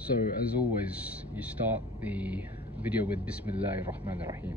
So, as always, you start the video with Bismillahir Rahmanir Rahim.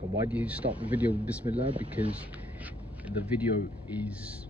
Why do you start the video with Bismillah? Because the video is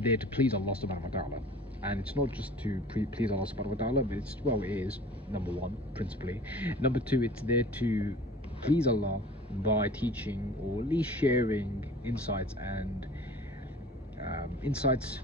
there to please Allah subhanahu wa ta'ala. And it's not just to please Allah subhanahu wa ta'ala, but it's, well, it is, number one, principally. Number two, it's there to please Allah by teaching or at least sharing insights and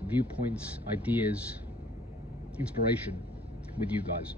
viewpoints, ideas, inspiration with you guys.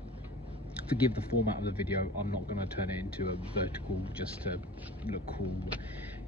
Forgive the format of the video. I'm not going to turn it into a vertical just to look cool.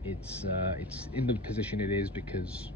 It's in the position it is because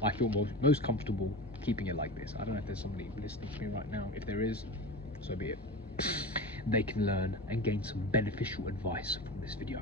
I feel most comfortable keeping it like this. I don't know if there's somebody listening to me right now. If there is, so be it. They can learn and gain some beneficial advice from this video.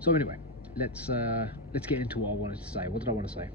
So anyway, let's get into what I wanted to say. What did I want to say?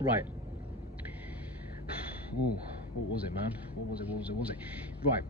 Right. Ooh, what was it, man? What was it? Right.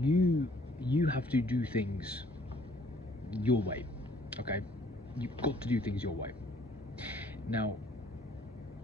You have to do things your way, okay? You've got to do things your way. Now,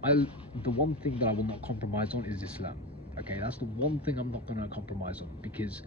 the one thing that I will not compromise on is Islam. Okay, that's the one thing I'm not going to compromise on, because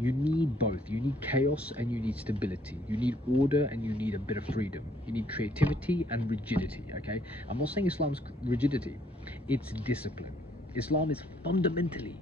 you need both. You need chaos and you need stability. You need order and you need a bit of freedom. You need creativity and rigidity, okay? I'm not saying Islam's rigidity, it's discipline. Islam is fundamentally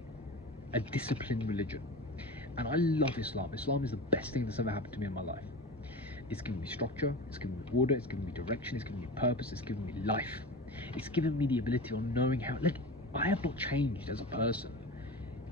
a disciplined religion. And I love Islam. Islam is the best thing that's ever happened to me in my life. It's given me structure, it's given me order, it's given me direction, it's given me purpose, it's given me life. It's given me the ability of knowing how, like, I have not changed as a person.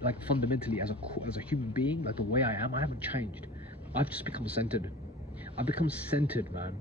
Like, fundamentally, as a human being, like the way I am, I haven't changed. I've just become centered. I've become centered, man.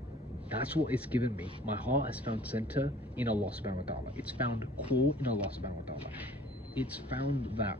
That's what it's given me. My heart has found center in Allah subhanahu wa ta'ala. It's found core in Allah subhanahu wa ta'ala. It's found that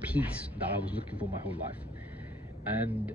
peace that I was looking for my whole life. And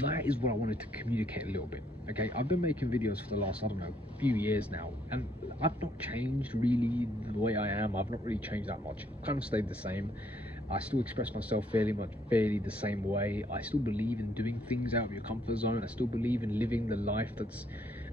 that is what I wanted to communicate a little bit. Okay, I've been making videos for the last, I don't know, few years now, and I've not changed really the way I am. I've not really changed that much. I've kind of stayed the same. I still express myself fairly the same way. I still believe in doing things out of your comfort zone. I still believe in living the life that's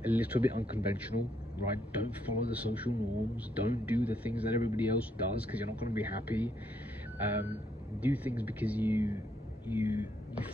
a little bit unconventional, right? Don't follow the social norms. Don't do the things that everybody else does, because you're not going to be happy. Do things because you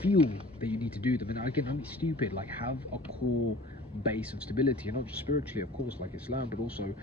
feel that you need to do them. And again, don't be stupid. Like, have a core base of stability, and not just spiritually, of course, like Islam, but also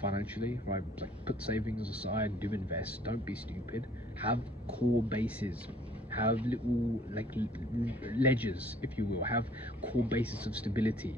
financially, right? Like, put savings aside, do invest. Don't be stupid. Have core bases. Have little, like, ledgers, if you will. Have core bases of stability,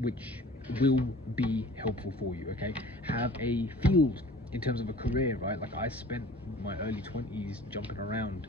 which will be helpful for you. Okay, have a field in terms of a career, right? Like, I spent my early 20s jumping around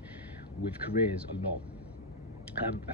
with careers a lot.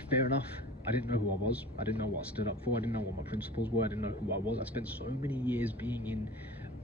Fair enough, I didn't know who I was. I didn't know what I stood up for. I didn't know what my principles were. I didn't know who I was. I spent so many years being in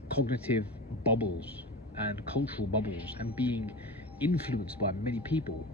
cognitive bubbles and cultural bubbles and being influenced by many people.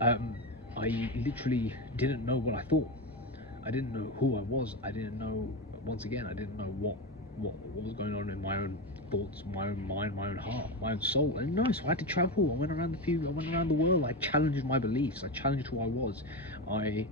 I literally didn't know what I thought. I didn't know who I was. I didn't know, once again, I didn't know what was going on in my own thoughts, my own mind, my own heart, my own soul. And no, so I had to travel. I went around the world. I challenged my beliefs. I challenged who I was. I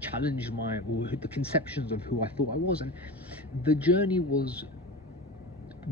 challenged the conceptions of who I thought I was. And the journey was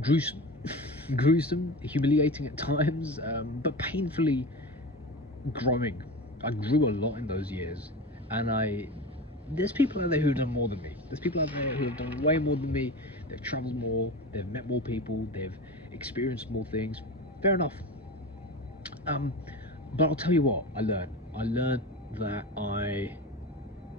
gruesome, humiliating at times, but painfully growing. I grew a lot in those years, and there's people out there who've done more than me. There's people out there who have done way more than me. They've traveled more, they've met more people, they've experienced more things. Fair enough. But I'll tell you what I learned. I learned that I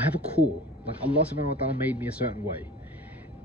have a core. Like, Allah subhanahu wa ta'ala made me a certain way.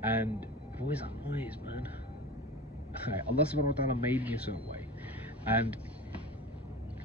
And what is that noise, man? Okay, Allah subhanahu wa ta'ala made me a certain way. And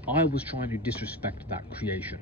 I was trying to disrespect that creation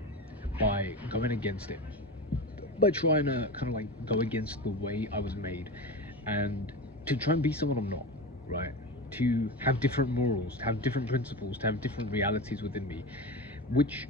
by going against it, by trying to kind of like go against the way I was made, and to try and be someone I'm not, right? To have different morals, to have different principles, to have different realities within me, which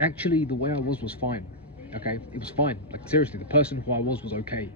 actually the way I was fine. Okay, it was fine. Like, seriously, the person who I was okay.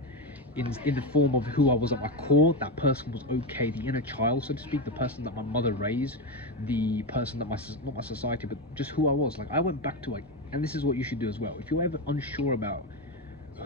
In the form of who I was at my core, that person was okay. The inner child, so to speak, the person that my mother raised, the person that not my society, but just who I was. Like, I went back to, like, and this is what you should do as well. If you're ever unsure about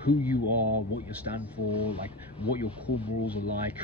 who you are, what you stand for, like what your core morals are like,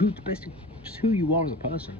just who you are as a person,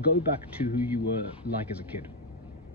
go back to who you were like as a kid.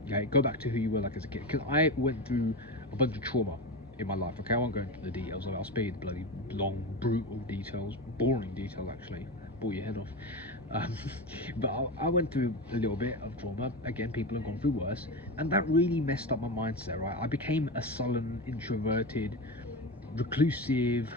Okay, go back to who you were like as a kid. Because I went through a bunch of trauma in my life. Okay, I won't go into the details. I'll spare you the bloody long, brutal details, boring details actually, bore your head off. Um, but I went through a little bit of trauma. Again, people have gone through worse, and that really messed up my mindset. Right, I became a sullen, introverted, reclusive,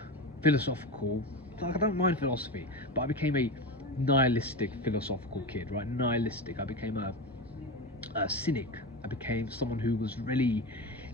philosophical. Like, I don't mind philosophy, but I became a nihilistic philosophical kid. Right, nihilistic. I became a cynic. I became someone who was really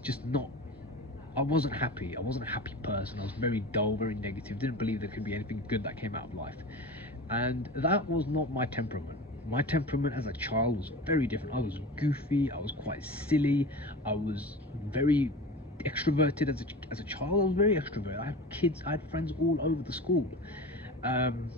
just not. I wasn't happy. I wasn't a happy person. I was very dull, very negative. Didn't believe there could be anything good that came out of life, and that was not my temperament. My temperament as a child was very different. I was goofy. I was quite silly. I was very extroverted as a child. I was very extroverted. I had kids. I had friends all over the school. Um,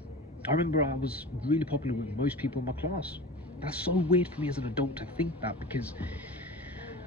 I remember I was really popular with most people in my class. That's so weird for me as an adult to think that, because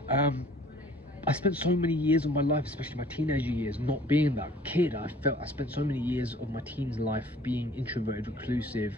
um, I spent so many years of my life, especially my teenager years, not being that kid. I spent so many years of my teens life being introverted, reclusive,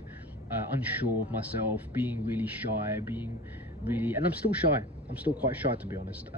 unsure of myself, being really shy, being really, and I'm still shy. I'm still quite shy, to be honest.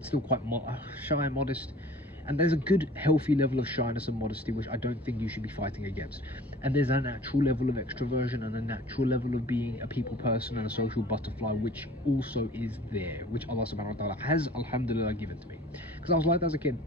Still quite shy and modest. And there's a good, healthy level of shyness and modesty, which I don't think you should be fighting against. And there's a natural level of extroversion and a natural level of being a people person and a social butterfly, which also is there, which Allah subhanahu wa ta'ala has, alhamdulillah, given to me. Because I was like that as a kid.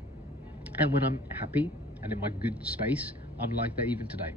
And when I'm happy and in my good space, I'm like that even today.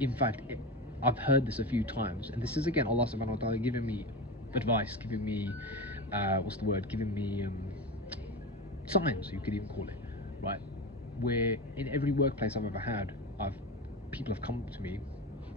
In fact, I've heard this a few times, and this is again Allah subhanahu wa ta'ala giving me advice, giving me, what's the word, giving me signs, you could even call it, right? Where in every workplace I've ever had, people have come to me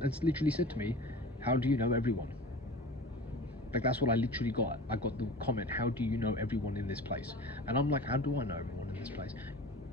and literally said to me, "How do you know everyone?" Like, that's what I literally got. I got the comment, "How do you know everyone in this place?" And I'm like, "How do I know everyone in this place?"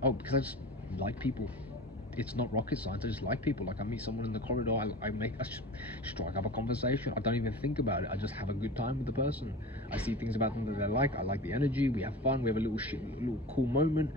Oh, because I just like people. It's not rocket science. I just like people. Like, I meet someone in the corridor, I strike up a conversation. I don't even think about it. I just have a good time with the person. I see things about them that they like. I like the energy. We have fun. We have a little cool moment.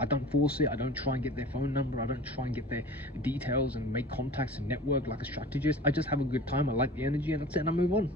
I don't force it. I don't try and get their phone number. I don't try and get their details and make contacts and network like a strategist. I just have a good time. I like the energy, and that's it. And I move on.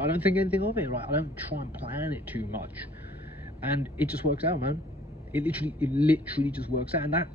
I don't think anything of it. Right? I don't try and plan it too much, and it just works out, man. It literally just works out, and that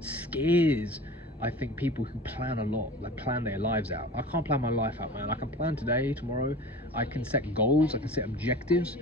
scares, I think, people who plan a lot, like plan their lives out. I can't plan my life out, man. I can plan today, tomorrow. I can set goals. I can set objectives.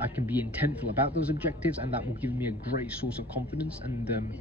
I can be intentful about those objectives, and that will give me a great source of confidence and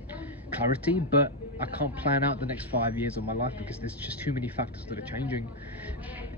clarity. But I can't plan out the next 5 years of my life, because there's just too many factors that are changing.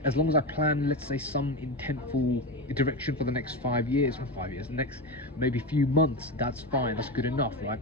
As long as I plan, let's say, some intentful direction for the next 5 years, or 5 years, next maybe few months, that's fine. That's good enough, right?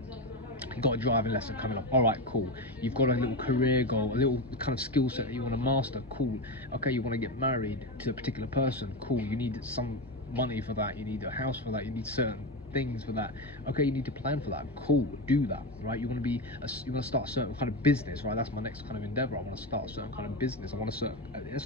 You got a driving lesson coming up. All right, cool. You've got a little career goal, a little kind of skill set that you want to master. Cool. Okay, you want to get married to a particular person. Cool. You need some money for that. You need a house for that. You need certain things for that. Okay, you need to plan for that. Cool. Do that. Right. You want to start a certain kind of business. Right. That's my next kind of endeavor. I want to start a certain kind of business. It's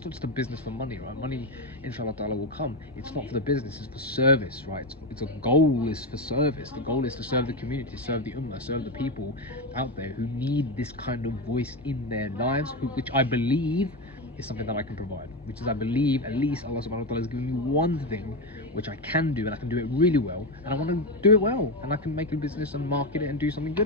not just a business for money. Right. Money, inshallah ta'ala, will come. It's not for the business. It's for service. Right. It's a goal is for service. The goal is to serve the community, serve the ummah, serve the people out there who need this kind of voice in their lives, which I believe is something that I can provide. Which is, I believe, at least Allah subhanahu wa ta'ala has given me one thing which I can do, and I can do it really well, and I want to do it well, and I can make a business and market it and do something good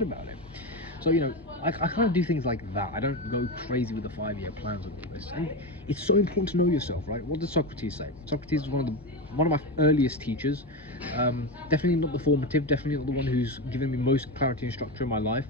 about it. So, I kind of do things like that. I don't go crazy with the 5-year plans and all this. And it's so important to know yourself, right? What does Socrates say? Socrates is one of my earliest teachers. Definitely not the formative, definitely not the one who's given me most clarity and structure in my life.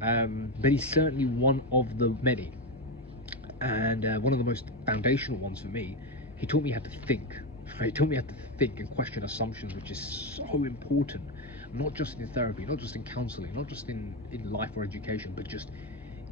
But he's certainly one of the many, and one of the most foundational ones for me. He taught me how to think. He taught me how to think and question assumptions, which is so important, not just in therapy, not just in counselling, not just in life or education, but just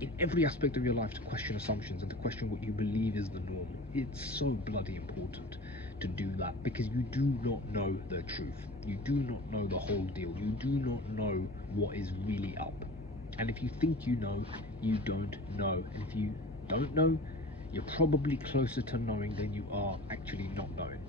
in every aspect of your life, to question assumptions and to question what you believe is the norm. It's so bloody important to do that, because you do not know the truth. You do not know the whole deal. You do not know what is really up. And if you think you know, you don't know. And if you don't know, you're probably closer to knowing than you are actually not knowing.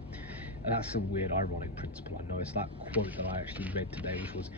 And that's a weird, ironic principle, I know. It's that quote that I actually read today, which was,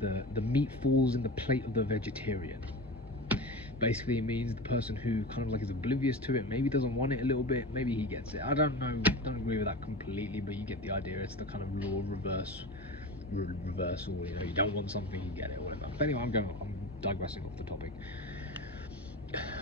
the meat falls in the plate of the vegetarian. Basically, it means the person who kind of like is oblivious to it, maybe doesn't want it a little bit, maybe he gets it. I don't know, don't agree with that completely, but you get the idea. It's the kind of law of reversal. You know, you don't want something, you get it, or whatever. But anyway, I'm digressing off the topic.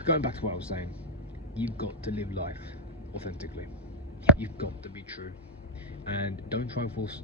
Going back to what I was saying, you've got to live life authentically. You've got to be true, and don't try and force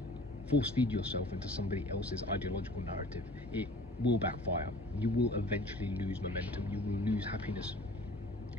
feed yourself into somebody else's ideological narrative. It will backfire. You will eventually lose momentum. You will lose happiness.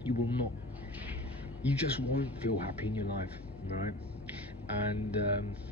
You will not. You just won't feel happy in your life, right? And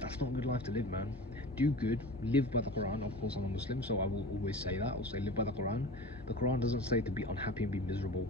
that's not a good life to live, man. Do good, live by the Quran. Of course, I'm a Muslim, so I will always say that. I'll say live by the Quran. The Quran doesn't say to be unhappy and be miserable.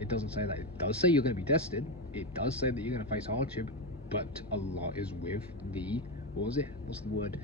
It doesn't say that. It does say you're going to be tested. It does say that you're going to face hardship, but Allah is with the, what was it? What's the word?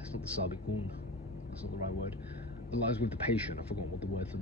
It's not the sabiqun. That's not the right word. Allah is with the patient. I forgot what the word for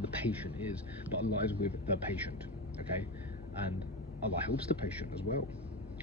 the patient is, but Allah is with the patient. Okay, and Allah helps the patient as well.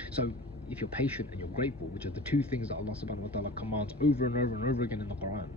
So if you're patient and you're grateful, which are the two things that Allah subhanahu wa ta'ala commands over and over and over again in the Quran,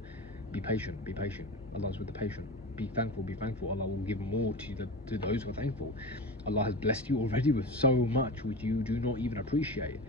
be patient, be patient. Allah is with the patient. Be thankful, be thankful. Allah will give more to those who are thankful. Allah has blessed you already with so much which you do not even appreciate.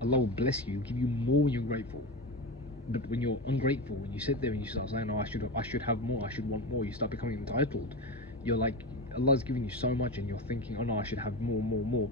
Allah will bless you, give you more when you're grateful. But when you're ungrateful, when you sit there and you start saying, "Oh, I should have more, I should want more," you start becoming entitled. You're like, Allah's giving you so much, and you're thinking, "Oh no, I should have more, more, more."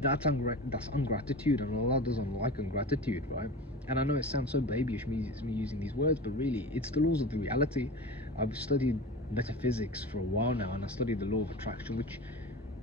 That's ungratitude, and Allah doesn't like ingratitude, right? And I know it sounds so babyish, me using these words, but really, it's the laws of the reality. I've studied metaphysics for a while now, and I studied the law of attraction, which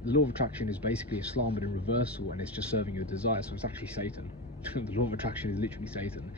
the law of attraction is basically Islam but in reversal, and it's just serving your desire. So it's actually Satan. The law of attraction is literally Satan,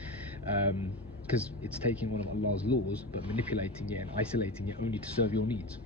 because it's taking one of Allah's laws but manipulating it and isolating it only to serve your needs.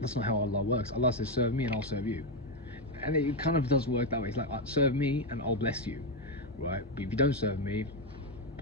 That's not how Allah works. Allah says, "Serve me and I'll serve you," and it kind of does work that way. It's like, serve me and I'll bless you, right? But if you don't serve me,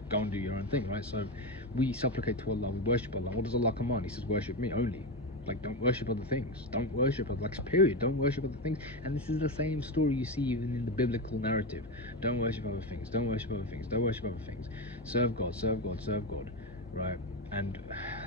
go and do your own thing, right? So we supplicate to Allah, we worship Allah. What does Allah command? He says, worship me only. Like, don't worship other things. Don't worship other, like, period. Don't worship other things. And this is the same story you see even in the biblical narrative. Don't worship other things. Don't worship other things. Don't worship other things. Serve God. Serve God. Serve God. Right? And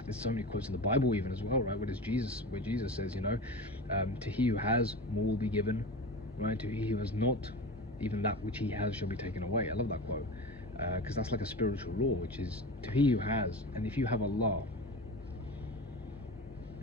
there's so many quotes in the Bible even as well, right? Where Jesus says, you know, to he who has, more will be given. Right? To he who has not, even that which he has shall be taken away. I love that quote. Because that's like a spiritual law, which is to he who has. And if you have Allah,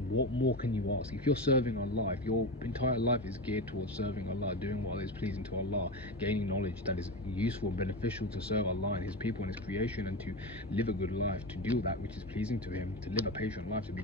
what more can you ask? If you're serving Allah, if your entire life is geared towards serving Allah, doing what is pleasing to Allah, gaining knowledge that is useful and beneficial to serve Allah and His people and His creation, and to live a good life, to do that which is pleasing to Him, to live a patient life, to be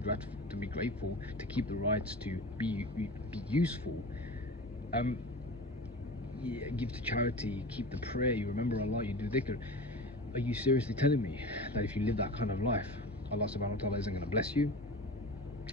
grateful, to keep the rights, to be useful, give to charity, keep the prayer, you remember Allah, you do dhikr. Are you seriously telling me that if you live that kind of life, Allah subhanahu wa ta'ala isn't going to bless you?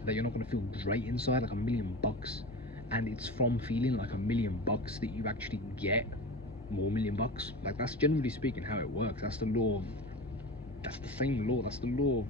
That you're not going to feel great inside, like $1,000,000, and it's from feeling like $1,000,000 that you actually get more $1,000,000? Like, that's generally speaking how it works. That's the law of, that's the same law, that's the law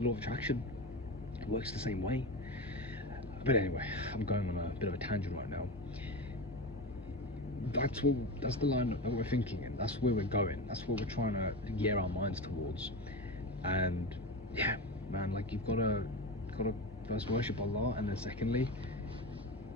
of attraction. It works the same way. But anyway, I'm going on a bit of a tangent right now. That's the line that we're thinking in. That's where we're going. That's what we're trying to gear our minds towards. And yeah, man, like, you've got to first worship Allah, and then secondly,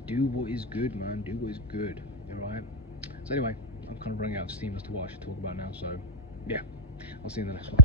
do what is good, man. Do what is good. All right. So anyway, I'm kind of running out of steam as to what I should talk about now. So yeah, I'll see you in the next one.